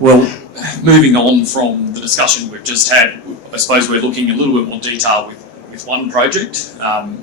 Well, moving on from the discussion we've just had, I suppose we're looking a little bit more detail with one project.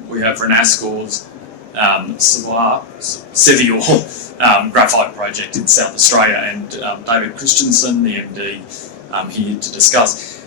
We have Renascor's Sevior graphite project in South Australia, and David Christensen, the MD, here to discuss.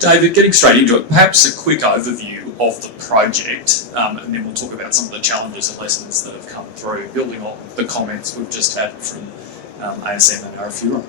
David, getting straight into it, perhaps a quick overview of the project, and then we'll talk about some of the challenges and lessons that have come through, building on the comments we've just had from ASM and Arafura.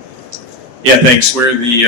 Yeah, thanks. We're the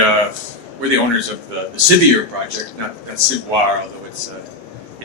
owners of the Sevier project, not Ciboire, although it's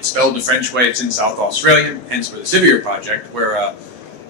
spelled the French way. It's in South Australia, hence we're the Sevier project. We're a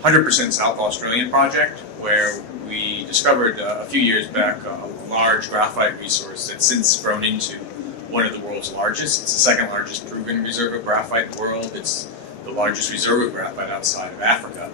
100% South Australian project where we discovered a few years back a large graphite resource that's since grown into one of the world's largest. It's the second largest proven reserve of graphite in the world. It's the largest reserve of graphite outside of Africa.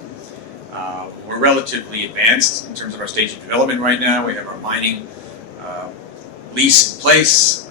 We're relatively advanced in terms of our stage of development right now. We have our mining lease in place.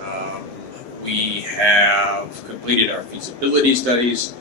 We have completed our feasibility studies.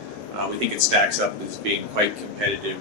We think it stacks up as being quite competitive,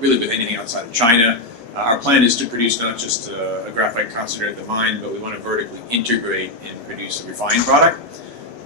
really with anything outside of China. Our plan is to produce not just a graphite concentrate at the mine, but we want to vertically integrate and produce a refined product.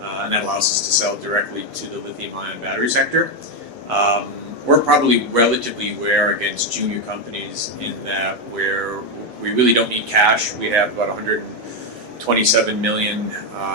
And that allows us to sell directly to the lithium-ion battery sector. We're probably relatively rare against junior companies in that we really don't need cash. We have about 127 million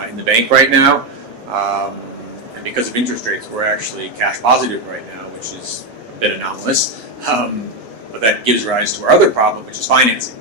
in the bank right now. And because of interest rates, we're actually cash positive right now, which is a bit anomalous. But that gives rise to our other problem, which is financing.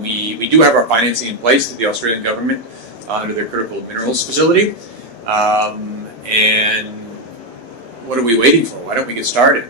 We do have our financing in place with the Australian government under their critical minerals facility. And what are we waiting for? Why don't we get started?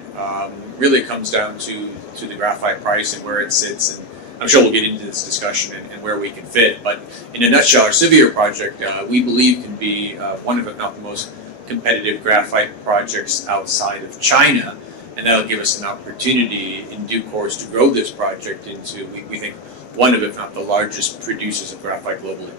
Really, it comes down to the graphite price and where it sits. And I'm sure we'll get into this discussion and where we can fit. But in a nutshell, our Sevier project, we believe, can be one of, if not the most competitive graphite projects outside of China. And that'll give us an opportunity in due course to grow this project into, we think, one of, if not the largest producers of graphite globally.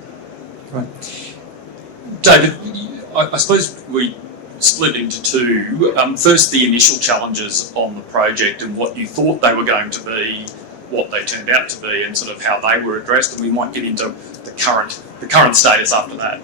Right. David, I suppose we split into two. First, the initial challenges on the project and what you thought they were going to be, what they turned out to be, and sort of how they were addressed. And we might get into the current status after that.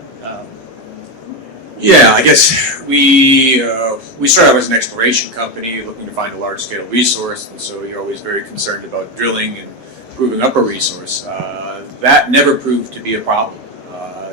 Yeah, I guess we started out as an exploration company looking to find a large-scale resource, and so you're always very concerned about drilling and proving up a resource. That never proved to be a problem.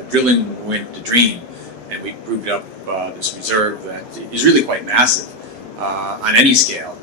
Drilling went to dream, and we proved up this reserve that is really quite massive on any scale.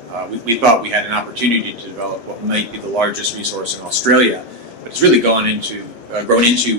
We thought we had an opportunity to develop what might be the largest resource in Australia, but it's really grown into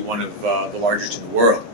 one of the largest in the world.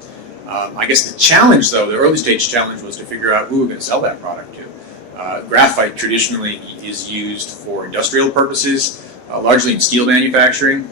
I guess the challenge, though, the early stage challenge, was to figure out who we're going to sell that product to. Graphite traditionally is used for industrial purposes, largely in steel manufacturing,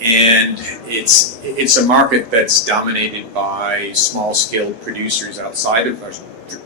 and it's a market that's dominated by small-scale producers outside of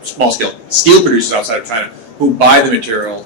small-scale steel producers outside of China who buy the material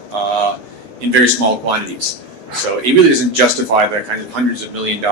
in very small quantities. So it really doesn't justify the kinds of hundreds of $million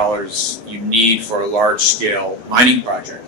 you need for a large-scale mining project.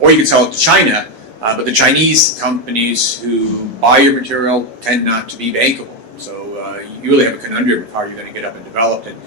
Or you can sell it to China, but the Chinese companies who buy your material tend not to be bankable. So you really have a conundrum of how you're going to get up and developed. And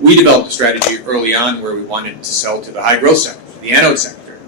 we developed a strategy early on where we wanted to sell to the high-growth sector, the anode sector,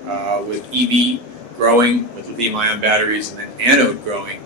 with EV growing, with lithium-ion batteries, and then anode growing.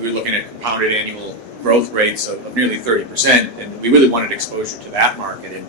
We were looking at compounded annual growth rates of nearly 30%, and we really wanted exposure to that market. And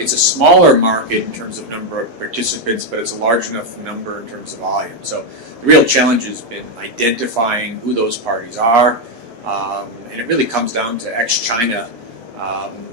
it's a smaller market in terms of number of participants, but it's a large enough number in terms of volume. So the real challenge has been identifying who those parties are, and it really comes down to ex-China.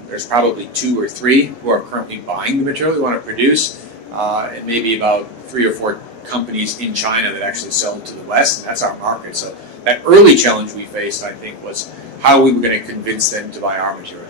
There's probably 2 or 3 who are currently buying the material we want to produce, and maybe about 3 or 4 companies in China that actually sell to the West, and that's our market. So that early challenge we faced, I think, was how we were going to convince them to buy our material.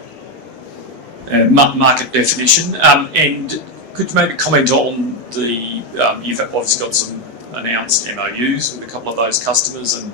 Market definition, and could you maybe comment on the, you've obviously got some announced MOUs with a couple of those customers, and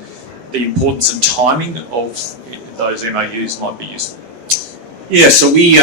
the importance and timing of those MOUs might be useful. Yeah, so we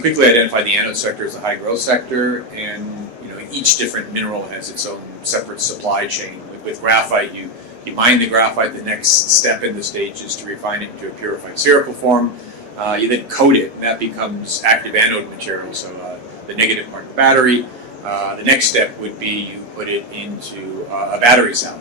quickly identified the anode sector as a high growth sector, and each different mineral has its own separate supply chain. With graphite, you mine the graphite. The next step in the stage is to refine it into a purified spherical form. You then coat it, and that becomes active anode material, so the negative part of the battery. The next step would be you put it into a battery cell.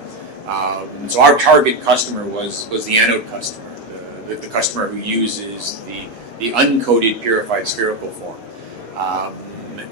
So our target customer was the anode customer, the customer who uses the uncoated purified spherical form.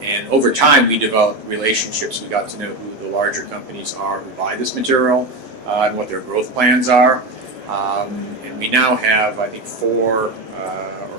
And over time, we developed relationships. We got to know who the larger companies are who buy this material and what their growth plans are. And we now have, I think, 4 or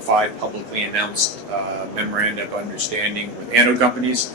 5 publicly announced memoranda of understanding with anode companies.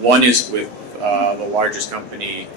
One is with the largest company,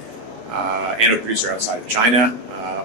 anode producer outside of China,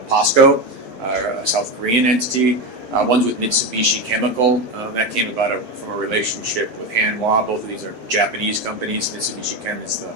POSCO, a South Korean entity. One's with Mitsubishi Chemical. That came about from a relationship with Hanwha. Both of these are Japanese companies. Mitsubishi Chem is the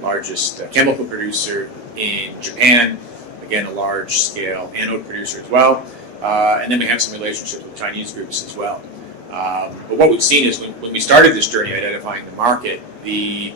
largest chemical producer in Japan. Again, a large-scale anode producer as well. And then we have some relationships with Chinese groups as well. But what we've seen is when we started this journey identifying the market, the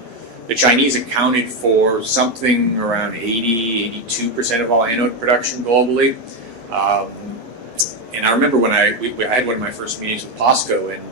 Chinese accounted for something around 82% of all anode production globally. And I remember when I had one of my first meetings with POSCO and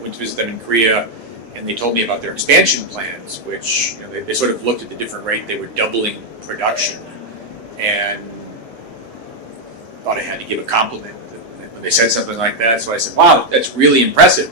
went to visit them in Korea, and they told me about their expansion plans, which they sort of looked at the different rate. They were doubling production, and thought I had to give a compliment when they said something like that. So I said, wow, that's really impressive.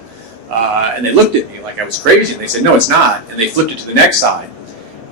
And they looked at me like I was crazy, and they said, no, it's not. And they flipped it to the next side,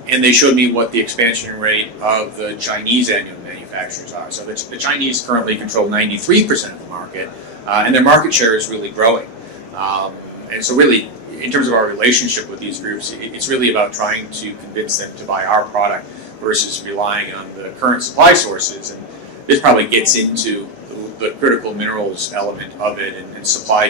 and they showed me what the expansion rate of the Chinese annual manufacturers are. So the Chinese currently control 93% of the market, and their market share is really growing. And so really, in terms of our relationship with these groups, it's really about trying to convince them to buy our product versus relying on the current supply sources. And this probably gets into the critical minerals element of it, and supply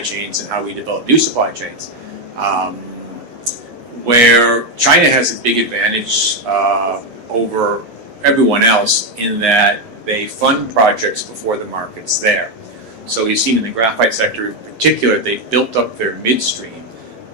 chains and how we develop new supply chains. Where China has a big advantage over everyone else in that they fund projects before the market's there. So we've seen in the graphite sector in particular, they've built up their midstream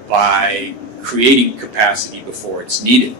by creating capacity before it's needed.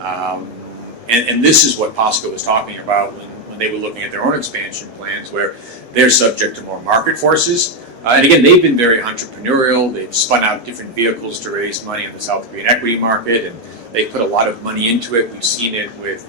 And this is what POSCO was talking about when they were looking at their own expansion plans, where they're subject to more market forces. And again, they've been very entrepreneurial. They've spun out different vehicles to raise money on the South Korean equity market, and they put a lot of money into it. We've seen it with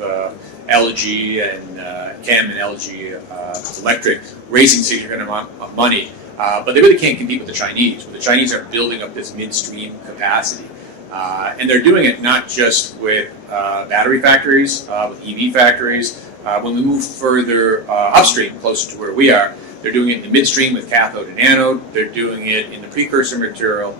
LG and Chem and LG Electric raising significant amount of money. But they really can't compete with the Chinese. The Chinese are building up this midstream capacity. And they're doing it not just with battery factories, with EV factories. When we move further upstream, closer to where we are, they're doing it in the midstream with cathode and anode. They're doing it in the precursor material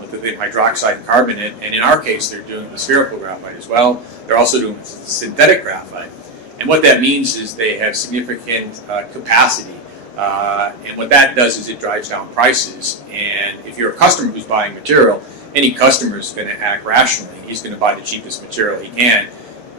with the hydroxide and carbonate. And in our case, they're doing the spherical graphite as well. They're also doing synthetic graphite. And what that means is they have significant capacity. And what that does is it drives down prices. And if you're a customer who's buying material, any customer is going to act rationally. He's going to buy the cheapest material he can.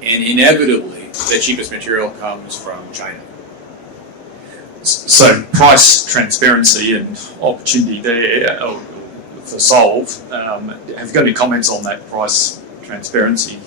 And inevitably, the cheapest material comes from China. So price transparency and opportunity there for Solve. Have you got any comments on that price transparency?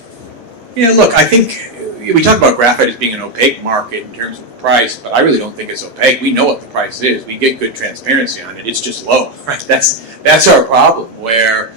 Yeah, look, I think we talk about graphite as being an opaque market in terms of price, but I really don't think it's opaque. We know what the price is. We get good transparency on it. It's just low, right? That's our problem. Where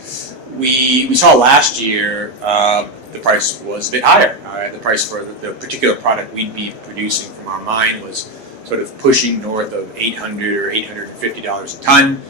we saw last year, the price was a bit higher. The price for the particular product we'd be producing from our mine was sort of pushing north of $800 or $850 a ton.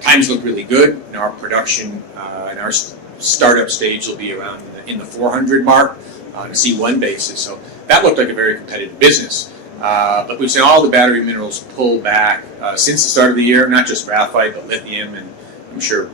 Times look really good. Our production in our startup stage will be around in the 400 mark on a C1 basis. So that looked like a very competitive business. But we've seen all the battery minerals pull back since the start of the year, not just graphite, but lithium, and I'm sure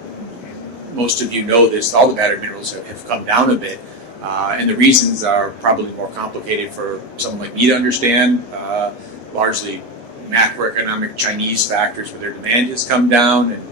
most of you know this, all the battery minerals have come down a bit. And the reasons are probably more complicated for someone like me to understand, largely macroeconomic Chinese factors where their demand has come down. And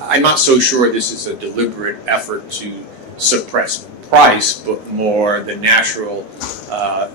I'm not so sure this is a deliberate effort to suppress price, but more the natural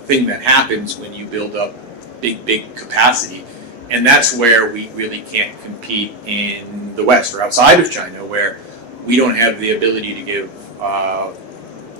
thing that happens when you build up big capacity. And that's where we really can't compete in the West or outside of China, where we don't have the ability to give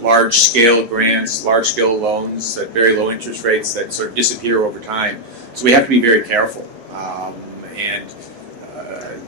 large-scale grants, large-scale loans at very low interest rates that sort of disappear over time. So we have to be very careful.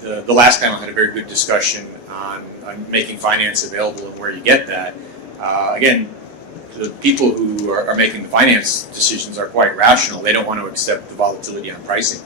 The last panel had a very good discussion on making finance available and where you get that. Again, the people who are making the finance decisions are quite rational. They don't want to accept the volatility on pricing.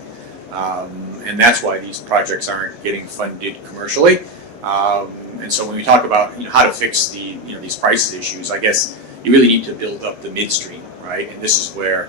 And that's why these projects aren't getting funded commercially. And so when we talk about how to fix these price issues, I guess you really need to build up the midstream, right? And this is where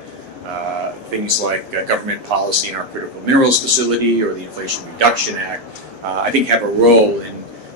things like government policy in our critical minerals facility or the Inflation Reduction Act, I think have a role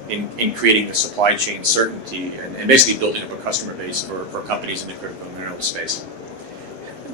in creating the supply chain certainty and basically building up a customer base for companies in the critical minerals space.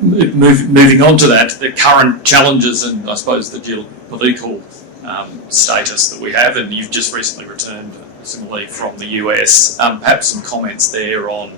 Moving on to that, the current challenges and I suppose the geopolitical status that we have, and you've just recently returned similarly from the US, perhaps some comments there on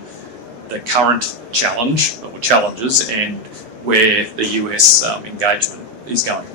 the current challenge or challenges and where the US engagement is going.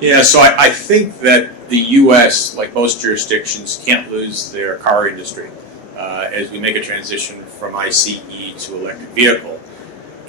Yeah, so I think that the US, like most jurisdictions, can't lose their car industry as we make a transition from ICE to electric vehicle.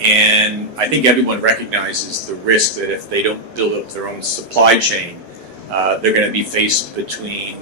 And I think everyone recognizes the risk that if they don't build up their own supply chain, they're going to be faced between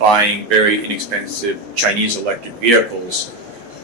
buying very inexpensive Chinese electric vehicles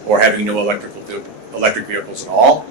or having no electric vehicles at all.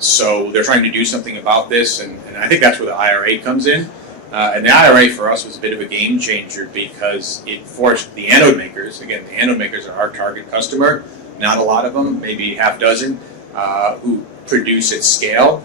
So they're trying to do something about this, and I think that's where the IRA comes in. And the IRA for us was a bit of a game changer because it forced the anode makers, again, the anode makers are our target customer, not a lot of them, maybe half dozen, who produce at scale.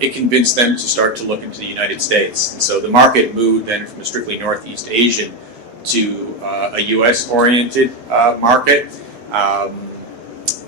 It convinced them to start to look into the United States. And so the market moved then from a strictly Northeast Asian to a US-oriented market.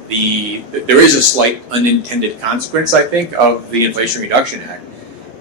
There is a slight unintended consequence, I think, of the Inflation Reduction Act,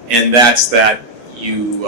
and that's that you,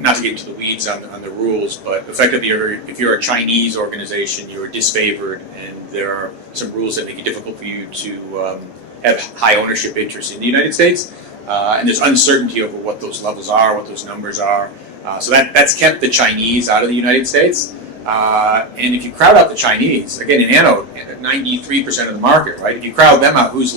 not to get into the weeds on the rules, but effectively, if you're a Chinese organization, you're disfavored, and there are some rules that make it difficult for you to have high ownership interests in the United States, and there's uncertainty over what those levels are, what those numbers are. So that's kept the Chinese out of the United States. And if you crowd out the Chinese, again, in anode, 93% of the market, right? If you crowd them out, who's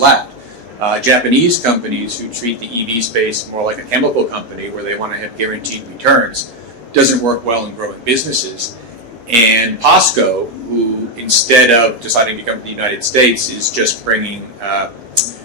left? Japanese companies who treat the EV space more like a chemical company where they want to have guaranteed returns doesn't work well in growing businesses. And POSCO, who instead of deciding to come to the United States is just bringing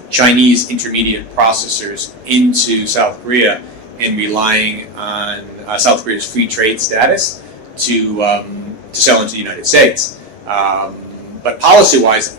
Chinese intermediate processors into South Korea and relying on South Korea's free trade status to sell into the United States. But policy-wise,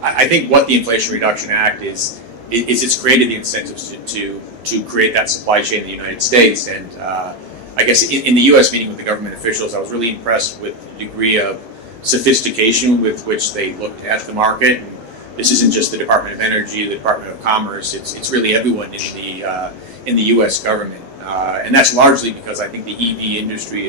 I think what the Inflation Reduction Act is it's created the incentives to create that supply chain in the United States. And I guess in the U.S. meeting with the government officials, I was really impressed with the degree of sophistication with which they looked at the market. And this isn't just the Department of Energy, the Department of Commerce. It's really everyone in the U.S. government, and that's largely because I think the EV industry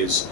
is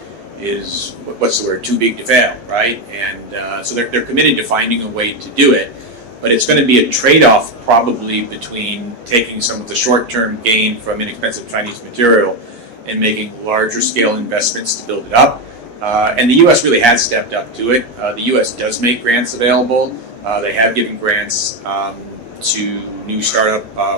what's the word, too big to fail, right? And so they're committed to finding a way to do it, but it's going to be a trade-off probably between taking some of the short-term gain from inexpensive Chinese material and making larger scale investments to build it up. And the U.S. really has stepped up to it. The U.S. does make grants available. They have given grants to new startup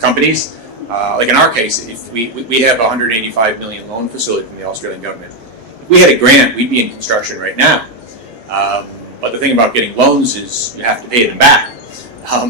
companies. Like in our case, if we have a $185 million loan facility from the Australian government. If we had a grant, we'd be in construction right now. But the thing about getting loans is you have to pay them back.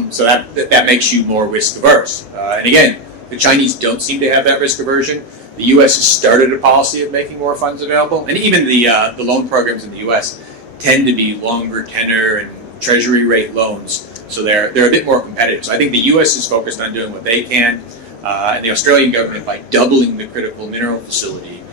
So that makes you more risk averse. And again, the Chinese don't seem to have that risk aversion. The U.S. has started a policy of making more funds available, and even the loan programs in the U.S. tend to be longer tenor and treasury rate loans, so they're a bit more competitive. So I think the U.S. is focused on doing what they can, and the Australian government, by doubling the critical mineral facility,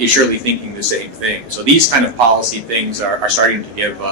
is surely thinking the same thing. So these kind of policy things are starting to give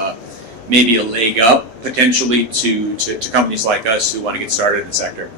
maybe a leg up potentially to companies like us who want to get started in the sector.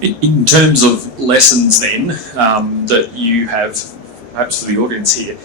In terms of lessons then that you have, perhaps for the audience here,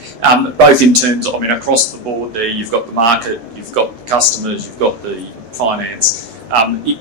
both in terms of, I mean, across the board there, you've got the market, you've got the customers, you've got the finance.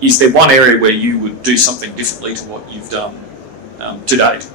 Is there one area where you would do something differently to what you've done to date?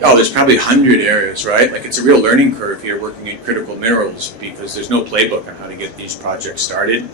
Oh, there's probably 100 areas, right? Like, it's a real learning curve here working in critical minerals because there's no playbook on how to get these projects started.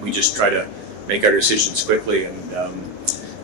We just try to make our decisions quickly. And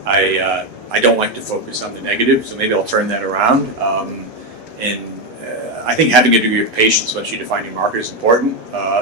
I don't like to focus on the negative, so maybe I'll turn that around. I think having a degree of patience once you define your market is important.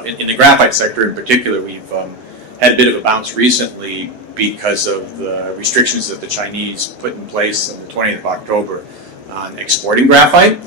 In the graphite sector in particular, we've had a bit of a bounce recently because of the restrictions that the Chinese put in place on the 20th of October on exporting graphite,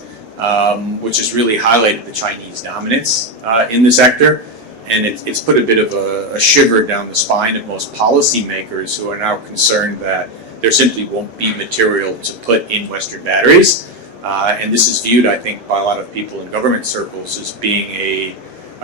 which has really highlighted the Chinese dominance in the sector. And it's put a bit of a shiver down the spine of most policymakers who are now concerned that there simply won't be material to put in Western batteries. And this is viewed, I think, by a lot of people in government circles as being a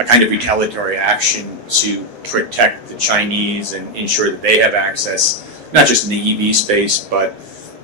kind of retaliatory action to protect the Chinese and ensure that they have access, not just in the EV space, but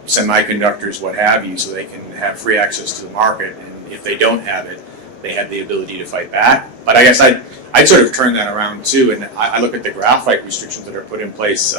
semiconductors, what have you, so they can have free access to the market. And if they don't have it, they have the ability to fight back. But I guess I'd sort of turn that around too, and I look at the graphite restrictions that are put in place.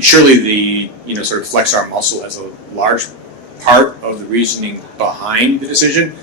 Surely the sort of flex our muscle as a large part of the reasoning behind the decision,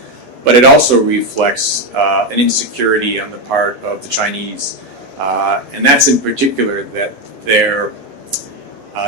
but it also reflects an insecurity on the part of the Chinese, and that's in particular that their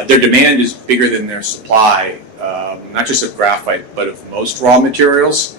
demand is bigger than their supply, not just of graphite, but of most raw materials,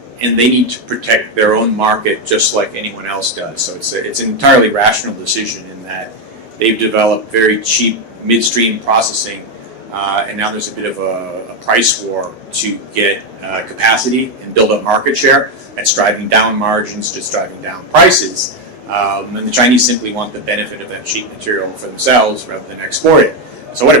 and they need to protect their own market just like anyone else does. So it's an entirely rational decision in that they've developed very cheap midstream processing, and now there's a bit of a price war to get capacity and build up market share. That's driving down margins, just driving down prices. And the Chinese simply want the benefit of that cheap material for themselves rather than export it. So what it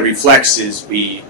reflects is we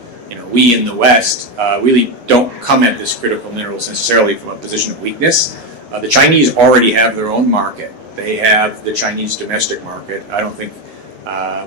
in the West really don't come at this critical minerals necessarily from a position of weakness. The Chinese already have their own market. They have the Chinese domestic market. I don't think,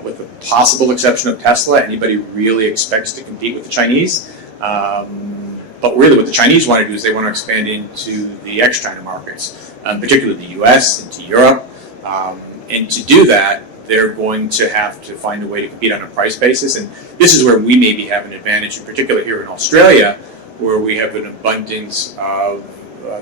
with the possible exception of Tesla, anybody really expects to compete with the Chinese. But really what the Chinese want to do is they want to expand into the ex-China markets, particularly the US, into Europe. And to do that, they're going to have to find a way to compete on a price basis. And this is where we maybe have an advantage, in particular here in Australia, where we have an abundance of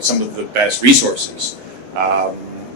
some of the best resources,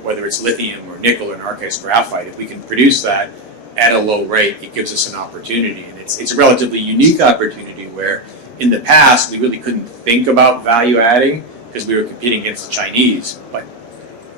whether it's lithium or nickel or in our case graphite. If we can produce that at a low rate, it gives us an opportunity. And it's a relatively unique opportunity where in the past we really couldn't think about value adding because we were competing against the Chinese. But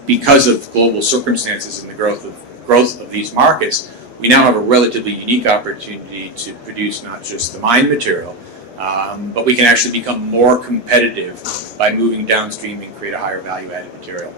because of global circumstances and the growth of these markets, we now have a relatively unique opportunity to produce not just the mine material, but we can actually become more competitive by moving downstream and create a higher value-added material.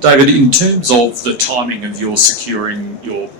David, in terms of the timing of your securing your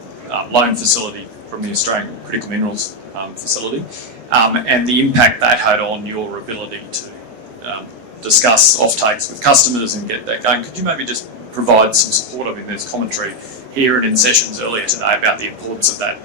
loan facility from the Australian Critical Minerals facility, and the impact that had on your ability to discuss offtakes with customers and get that going, could you maybe just provide some support? I mean, there's commentary here and in sessions earlier today about the importance of that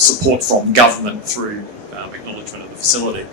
support from government through acknowledgement of the facility.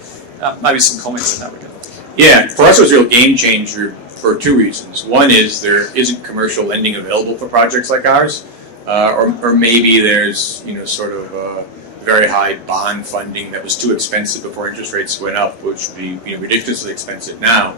Maybe some comments in that regard. Yeah, for us it was a real game changer for two reasons. One is there isn't commercial lending available for projects like ours, or maybe there's sort of very high bond funding that was too expensive before interest rates went up, which would be ridiculously expensive now.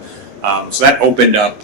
So that opened up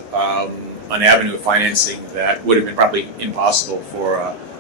an avenue of financing that would have been probably impossible for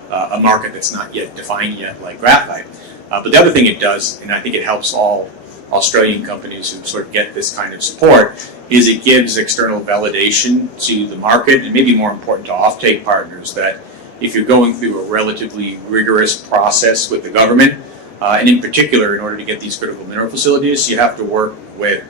a market that's not yet defined yet, like graphite. But the other thing it does, and I think it helps all Australian companies who sort of get this kind of support, is it gives external validation to the market, and maybe more important to offtake partners, that if you're going through a relatively rigorous process with the government, and in particular in order to get these critical mineral facilities, you have to work with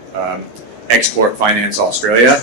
Export Finance Australia.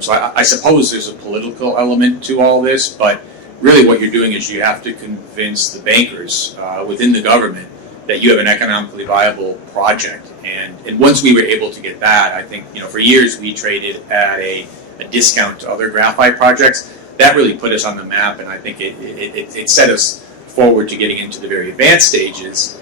So I suppose there's a political element to all this, but really what you're doing is you have to convince the bankers within the government that you have an economically viable project. And once we were able to get that, I think for years we traded at a discount to other graphite projects. That really put us on the map, and I think it set us forward to getting into the very advanced stages,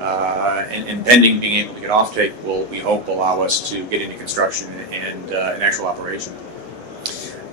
and pending being able to get offtake will, we hope, allow us to get into construction and an actual operation.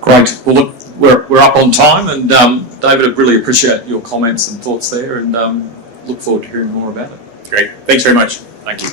Great. Well, look, we're up on time, and David, I really appreciate your comments and thoughts there, and look forward to hearing more about it. Great. Thanks very much. Thank you.